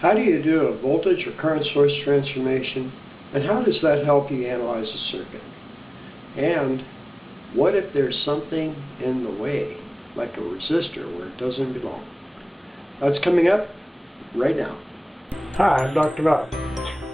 How do you do a voltage or current source transformation, and how does that help you analyze a circuit? And what if there's something in the way, like a resistor where it doesn't belong? That's coming up right now. Hi, I'm Dr. Bob.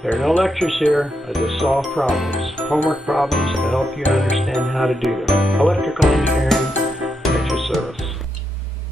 There are no lectures here. I just solve problems, homework problems to help you understand how to do them. Electrical engineering at your service.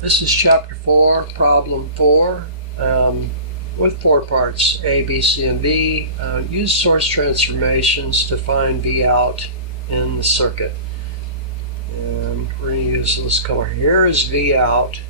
This is Chapter 4, Problem 4, with 4 parts, A, B, C, and D. Use source transformations to find V out in the circuit. And we're going to use this color. Here is V out.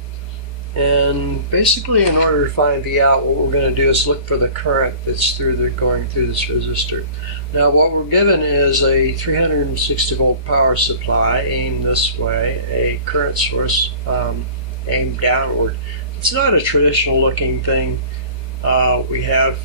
And basically, in order to find V out, what we're going to do is look for the current that's going through this resistor. Now, what we're given is a 360 volt power supply aimed this way, a current source aimed downward. It's not a traditional looking thing we have,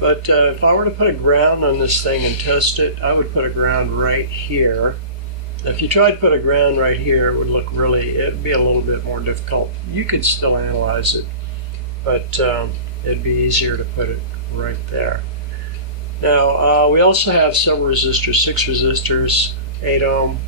but if I were to put a ground on this thing and test it, I would put a ground right here. If you tried to put a ground right here, it would be a little bit more difficult. You could still analyze it, but it'd be easier to put it right there. Now, we also have several resistors, 6 resistors, 8 ohm,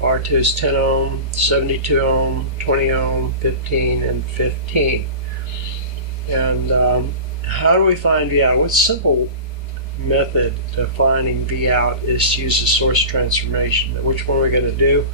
R2 is 10 ohm, 72 ohm, 20 ohm, 15, and 15. And how do we find V out? What's simple method of finding V out is to use a source transformation. Which one we're going to do?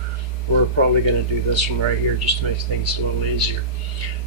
We're probably going to do this one right here just to make things a little easier.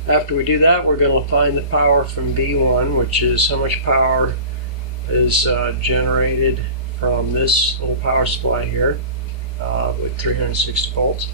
After we do that, we're going to find the power from V1, which is how much power is generated from this little power supply here with 360 volts,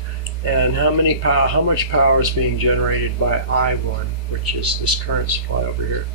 and how much power is being generated by I1, which is this current supply over here.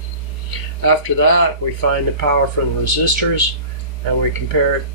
After that, we find the power from the resistors, and we compare it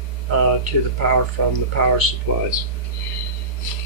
to the power from the power supplies.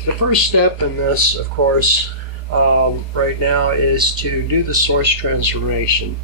The first step in this, of course, right now is to do the source transformation.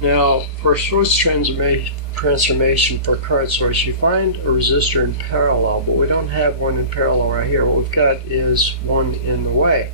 Now, for source transformation for current source, you find a resistor in parallel, but we don't have one in parallel right here. What we've got is one in the way.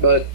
But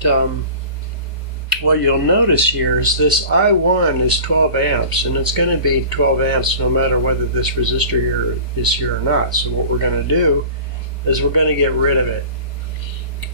what you'll notice here is this I1 is 12 amps, and it's going to be 12 amps no matter whether this resistor here is here or not. So what we're going to do is we're going to get rid of it,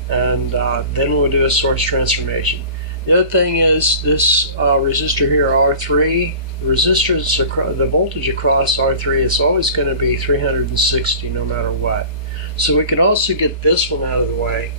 and then we'll do a source transformation. The other thing is this resistor here, R3, the voltage across R3 is always going to be 360 no matter what. So we can also get this one out of the way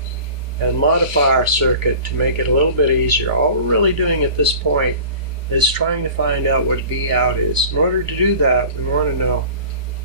and modify our circuit to make it a little bit easier. All we're really doing at this point is trying to find out what V out is. In order to do that, we want to know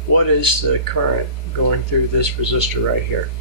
what is the current going through this resistor right here.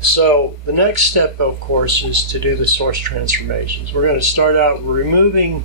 So the next step, of course, is to do the source transformations. We're going to start out removing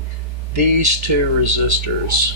these 2 resistors.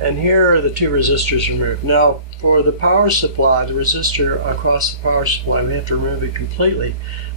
And here are the 2 resistors removed. Now, for the power supply, the resistor across the power supply, we have to remove it completely.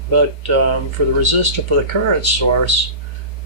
But for the resistor for the current source,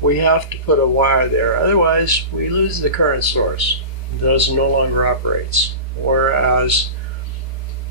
we have to put a wire there. Otherwise, we lose the current source. It no longer operates. Whereas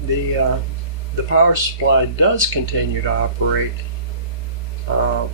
the power supply does continue to operate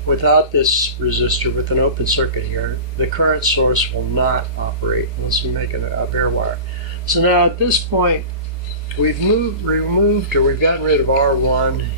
without this resistor, with an open circuit here. The current source will not operate unless we make a bare wire. So now at this point, we've gotten rid of R1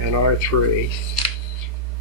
and R3,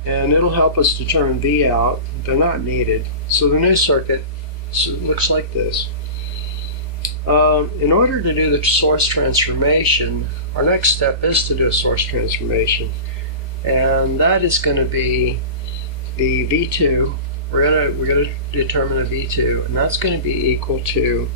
and it'll help us determine V out. They're not needed. So the new circuit looks like this. In order to do the source transformation, our next step is to do a source transformation, and that is going to be the V2. We're going to determine the V2, and that's going to be equal to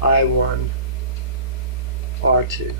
I1 R2.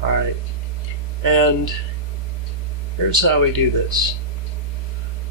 Alright, and here's how we do this.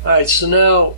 Alright, so now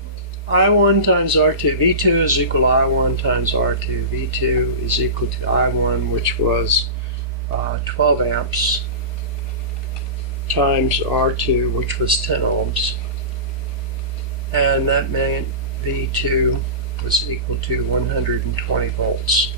I1 times R2, V2 is equal to I1 times R2. V2 is equal to I1, which was 12 amps, times R2, which was 10 ohms. And that meant V2 was equal to 120 volts.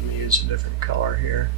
Let me use a different color here.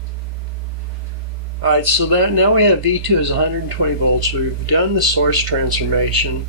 Alright, so that now we have V2 is 120 volts. We've done the source transformation.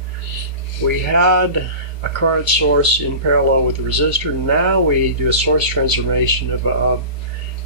We had a current source in parallel with the resistor. Now we do a source transformation of,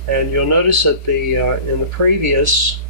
and you'll notice that the in the previous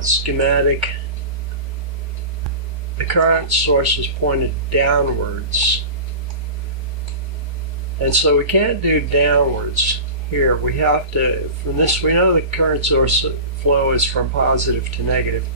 schematic, the current source is pointed downwards, and so we can't do downwards here. We have to, from this, we know the current source flow is from positive to negative,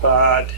but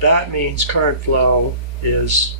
that means current flow is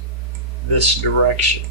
this direction.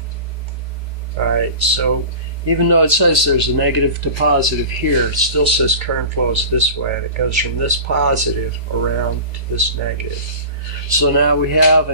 Alright, so even though it says there's a negative to positive here, it still says current flow is this way, and it goes from this positive around to this negative. So now we have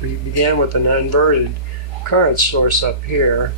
we began with an inverted current source up here,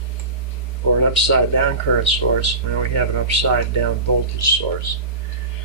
or an upside down current source. Now we have an upside down voltage source.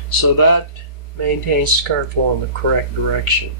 So that maintains current flow in the correct direction.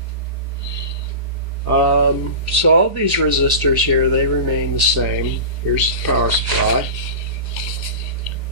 So all these resistors here, they remain the same. Here's the power supply.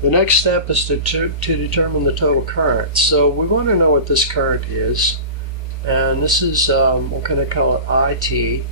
The next step is to determine the total current. So we want to know what this current is, and this is, we're going to call it IT,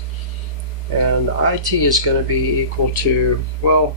and IT is going to be equal to, well,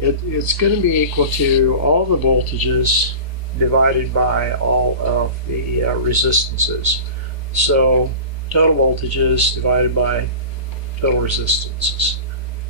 it's going to be equal to all the voltages divided by all of the resistances. So total voltages divided by total resistances.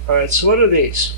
Alright, so what are these?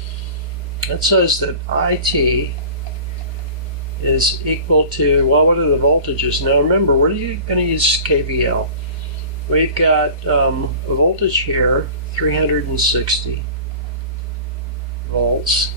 It says that IT is equal to, well, what are the voltages? Now remember, we're going to use KVL. We've got a voltage here, 360 volts.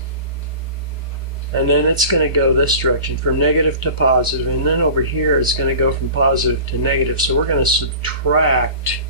And then it's going to go this direction, from negative to positive, and then over here it's going to go from positive to negative. So we're going to subtract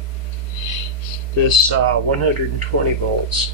this 120 volts.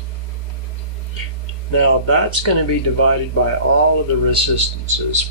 Now that's going to be divided by all of the resistances.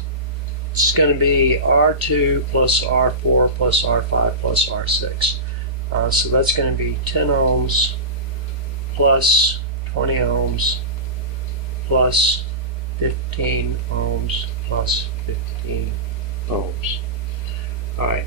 It's going to be R2 plus R4 plus R5 plus R6. So that's going to be 10 ohms plus 20 ohms plus 15 ohms plus 15 ohms. Alright,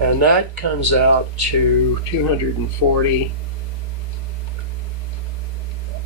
and that comes out to 240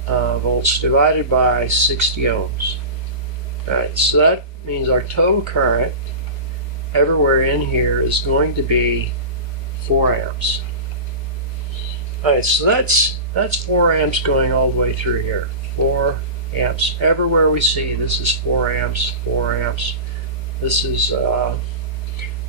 volts divided by 60 ohms. Alright, so that means our total current everywhere in here is going to be 4 amps. Alright, so that's 4 amps going all the way through here. 4 amps everywhere we see. This is 4 amps, 4 amps. This is going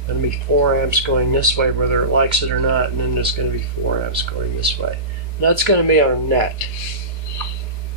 to be 4 amps going this way whether it likes it or not, and then there's going to be 4 amps going this way. And that's going to be our net.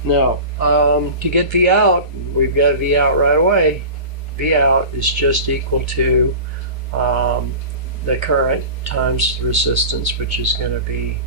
Now, to get V out, we've got V out right away. V out is just equal to the current times the resistance, which is going to be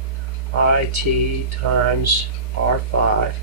IT times R5,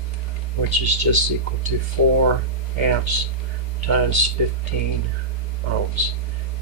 which is just equal to 4 amps times 15 ohms.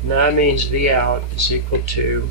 And that means V out is equal to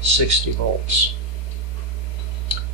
60 volts.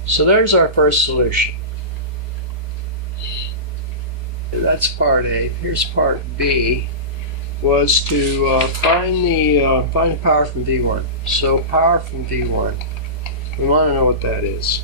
So there's our first solution. That's part A. Here's part B, was to find the power from V1. So power from V1, we want to know what that is.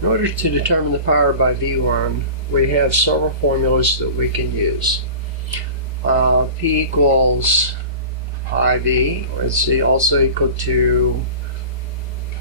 In order to determine the power by V1, we have several formulas that we can use. P equals IV, it's also equal to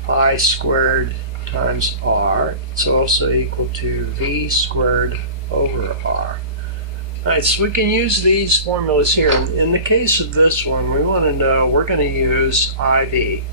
I squared times R. It's also equal to V squared over R. Alright, so we can use these formulas here. In the case of this one, we want to know, we're going to use IV,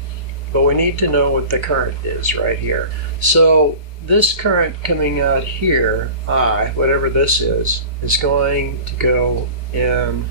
but we need to know what the current is right here. So this current coming out here, I, whatever this is going to go in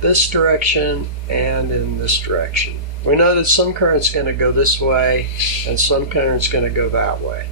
this direction and in this direction. We know that some current's going to go this way and some current's going to go that way.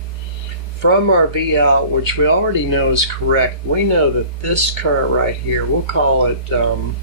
From our V out, which we already know is correct, we know that this current right here, we'll call it, the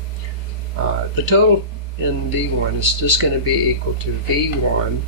total in V1 is just going to be equal to V1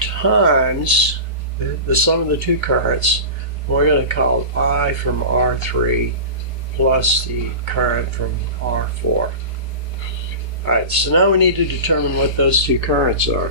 times the sum of the two currents. We're going to call I from R3 plus the current from R4. Alright, so now we need to determine what those two currents are.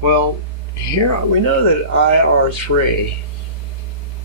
Well, here we know that IR3,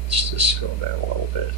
let's just scroll down a little bit.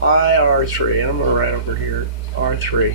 IR3, and I'm going to write over here, R3,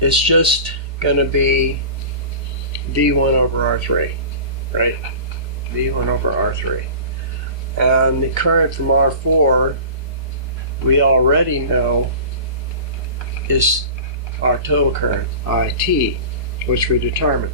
is just going to be V1 over R3, right? V1 over R3. And the current from R4, we already know is our total current, IT, which we determined.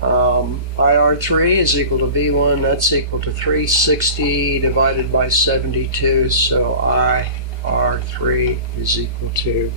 IR3 is equal to V1, that's equal to 360 divided by 72, so IR3 is equal to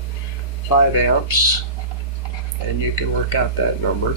5 amps, and you can work out that number.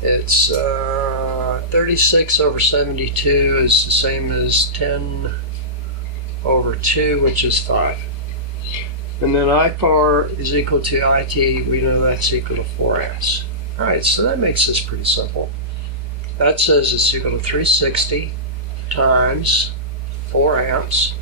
It's 36 over 72 is the same as 10 over 2, which is 5. And then I4 is equal to IT, we know that's equal to 4 amps. Alright, so that makes this pretty simple. That says it's equal to 360 times 4 amps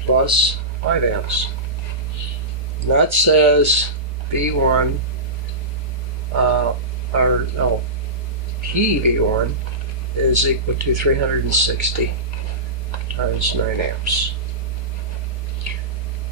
plus 5 amps. And that says V1, PV1 is equal to 360 times 9 amps.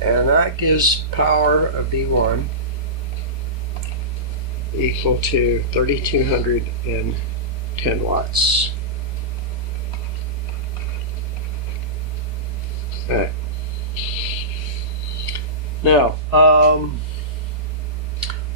And that gives power of V1 equal to 3,210 watts. Alright. Now,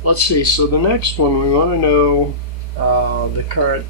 let's see. So the next one, we want to know the current.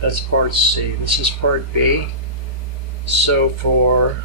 That's part C. This is part B. So for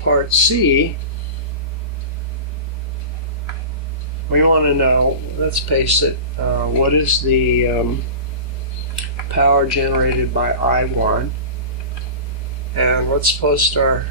part C, we want to know, let's paste it, what is the power generated by I1, and let's post our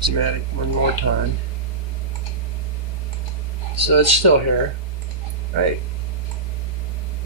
schematic one more time. So it's still here, right?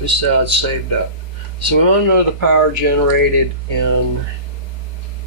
We still have it saved up. So we want to know the power generated in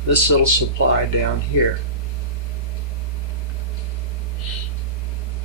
this little supply down here.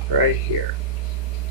Right here.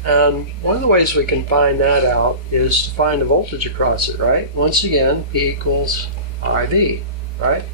And one of the ways we can find that out is to find the voltage across it, right? Once again, P equals IV, right?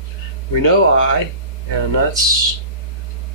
We know I, and that's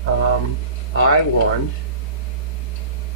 I1.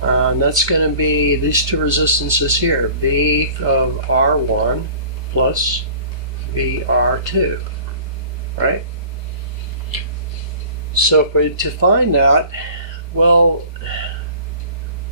And that's going to be these two resistances here, V of R1 plus VR2, right? So if we to find that, well,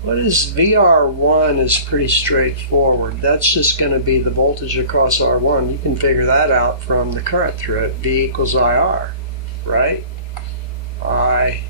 what is VR1 is pretty straightforward. That's just going to be the voltage across R1. You can figure that out from the current through it. V equals IR, right? I1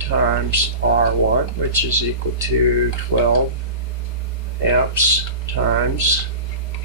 times R1, which is equal to 12 amps times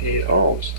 8 ohms.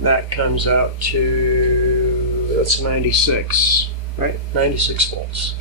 That comes out to, that's 96, right? 96 volts.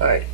All right.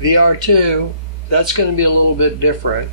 VR2, that's going to be a little bit different.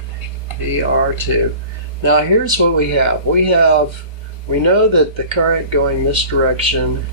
VR2. Now here's what we have. We know that the current going this direction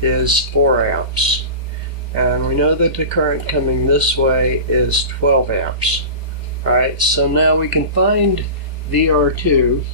is 4 amps. And we know that the current coming this way is 12 amps. Alright, so now we can find VR2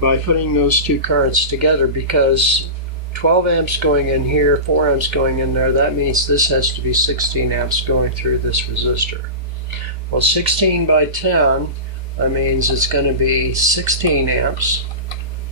by putting those two currents together, because 12 amps going in here, 4 amps going in there, that means this has to be 16 amps going through this resistor. Well, 16 by 10, that means it's going to be 16 amps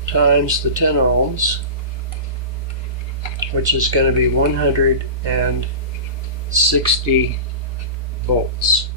times the 10 ohms, which is going to be 160 volts.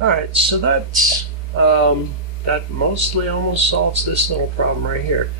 Alright, so that's that mostly almost solves this little problem right here.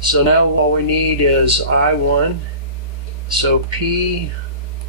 So now all we need is I1. So P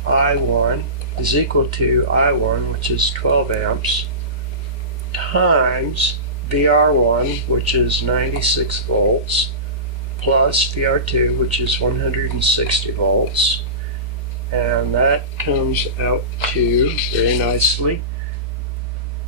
I1 is equal to I1, which is 12 amps, times VR1, which is 96 volts, plus VR2, which is 160 volts. And that comes out to, very nicely,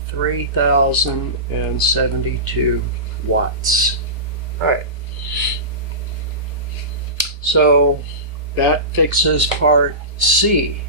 3,072 watts. Alright. So that fixes part C.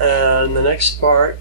And the next part,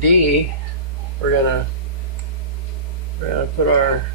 D, we're gonna put our,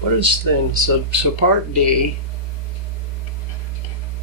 what is then, so part D,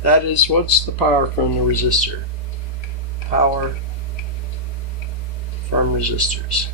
that is, what's the power from the resistor? Power from resistors.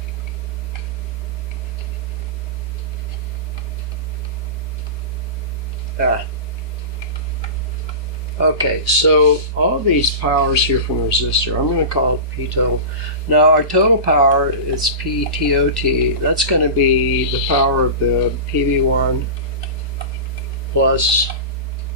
Okay, so all these powers here from the resistor, I'm going to call it P total. Now our total power is P TOT. That's going to be the power of the PV1 plus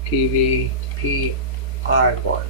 PV PI1.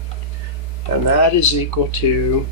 And that is equal to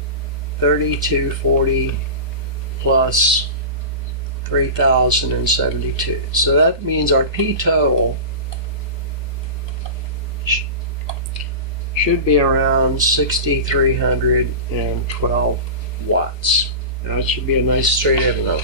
3240 plus 3072. So that means our P total should be around 6,312 watts. Now it should be a nice straight envelope.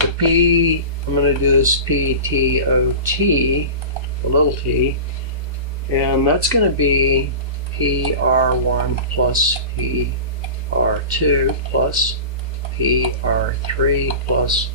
The P, I'm going to do this PTOT, a little t, and that's going to be PR1 plus PR2 plus PR3 plus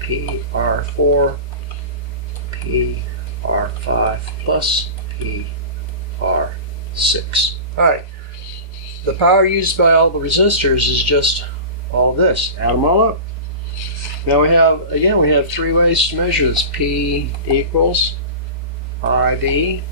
PR4 PR5 plus PR6. Alright, the power used by all the resistors is just all this. Add them all up. Now we have three ways to measure this. P equals IV,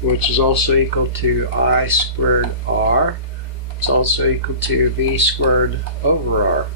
which is also equal to I squared R. It's also equal to V squared over R.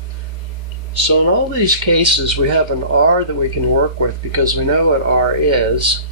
So in all these cases we have an R that we can work with because we know what R is.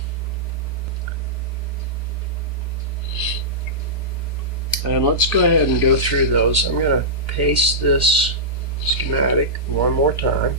And let's go ahead and go through those. I'm going to paste this schematic one more time.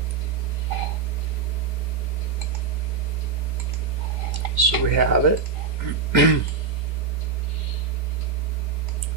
So we have it.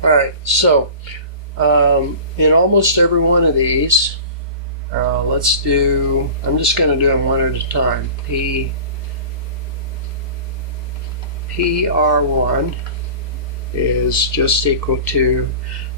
Alright, so in almost every one of these, I'm just going to do them one at a time. PR1 is just equal to,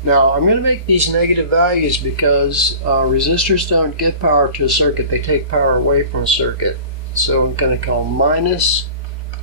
now I'm going to make these negative values because resistors don't give power to a circuit, they take power away from a circuit. So I'm going to call minus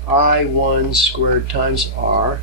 I1 squared times R,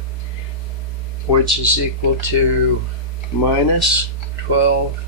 which is equal to minus 12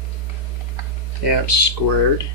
amps squared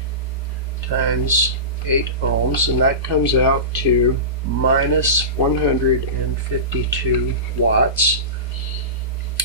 times 8 ohms, and that comes out to minus 152 watts.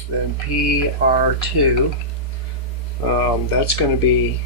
Then PR2, that's going to be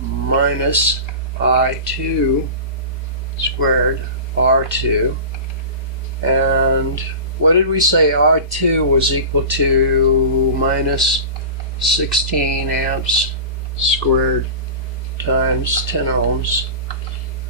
minus I2 squared R2. And what did we say? R2 was equal to minus 16 amps squared times 10 ohms.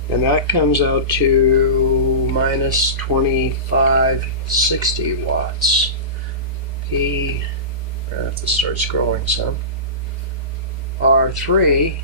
And that comes out to minus 2560 watts. I have to start scrolling some. R3,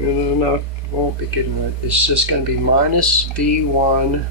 no, won't be getting it. It's just going to be minus V1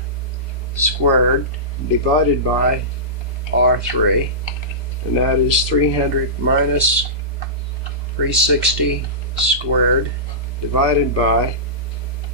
squared divided by R3, and that is 300 minus 360 squared divided by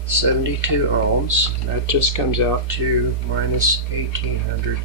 72 ohms. That just comes out to minus 1800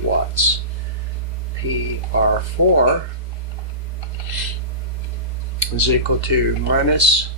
watts. PR4 is equal to minus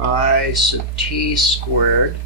I sub t squared.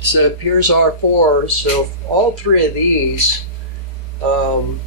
So here's R4, so all three of these all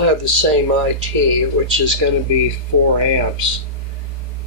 have the same IT, which is going to be 4 amps.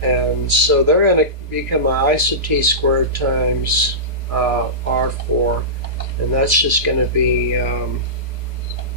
And so they're going to become I sub t squared times R4, and that's just going to be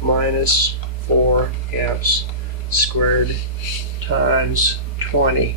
minus 4 amps squared times 20,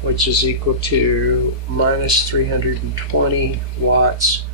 which is equal to minus 320 watts.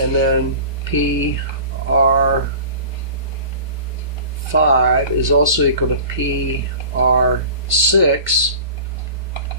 And then PR5 is also equal to PR2 6,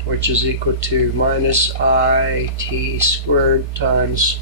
which is equal to minus IT squared times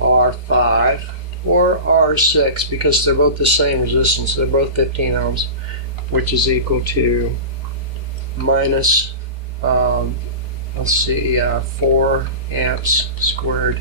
R5, or R6, because they're both the same resistance. They're both 15 ohms, which is equal to minus, 4 amps squared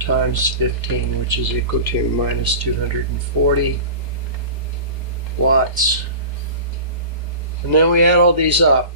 times 15, which is equal to minus 240 watts. And then we add all these up.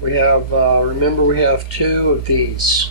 We have, remember, we have 2 of these.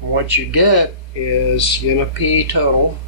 And what you get is P total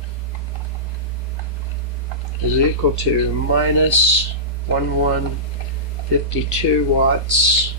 is equal to minus 1152 watts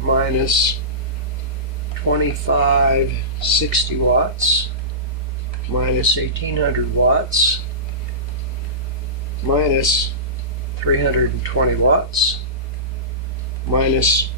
minus 2560 watts minus 1800 watts minus 320 watts minus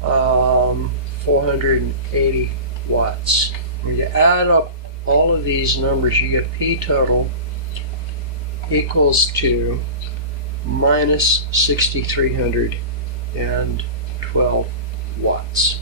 480 watts. When you add up all of these numbers, you get P total equals to minus 6,312 watts.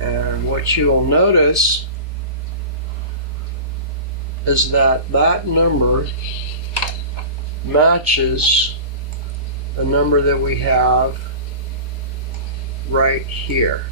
And what you will notice is that that number matches the number that we have right here,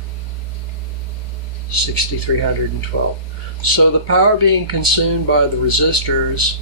6,312. So the power being consumed by the resistors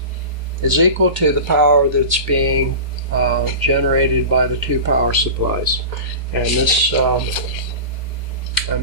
is equal to the power that's being generated by the 2 power supplies. And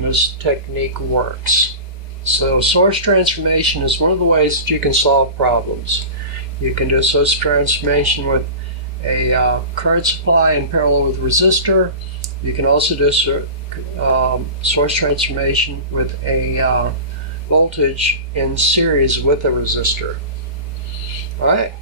this technique works. So source transformation is one of the ways that you can solve problems. You can do source transformation with a current supply in parallel with a resistor. You can also do source transformation with a voltage in series with a resistor. Alright,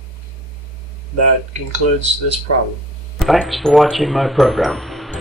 that concludes this problem. Thanks for watching my program.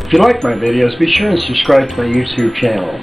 If you like my videos, be sure and subscribe to my YouTube channel.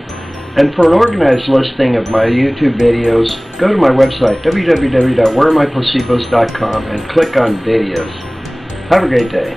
And for an organized listing of my YouTube videos, go to my website, www.wherearemyplacebos.com, and click on videos. Have a great day.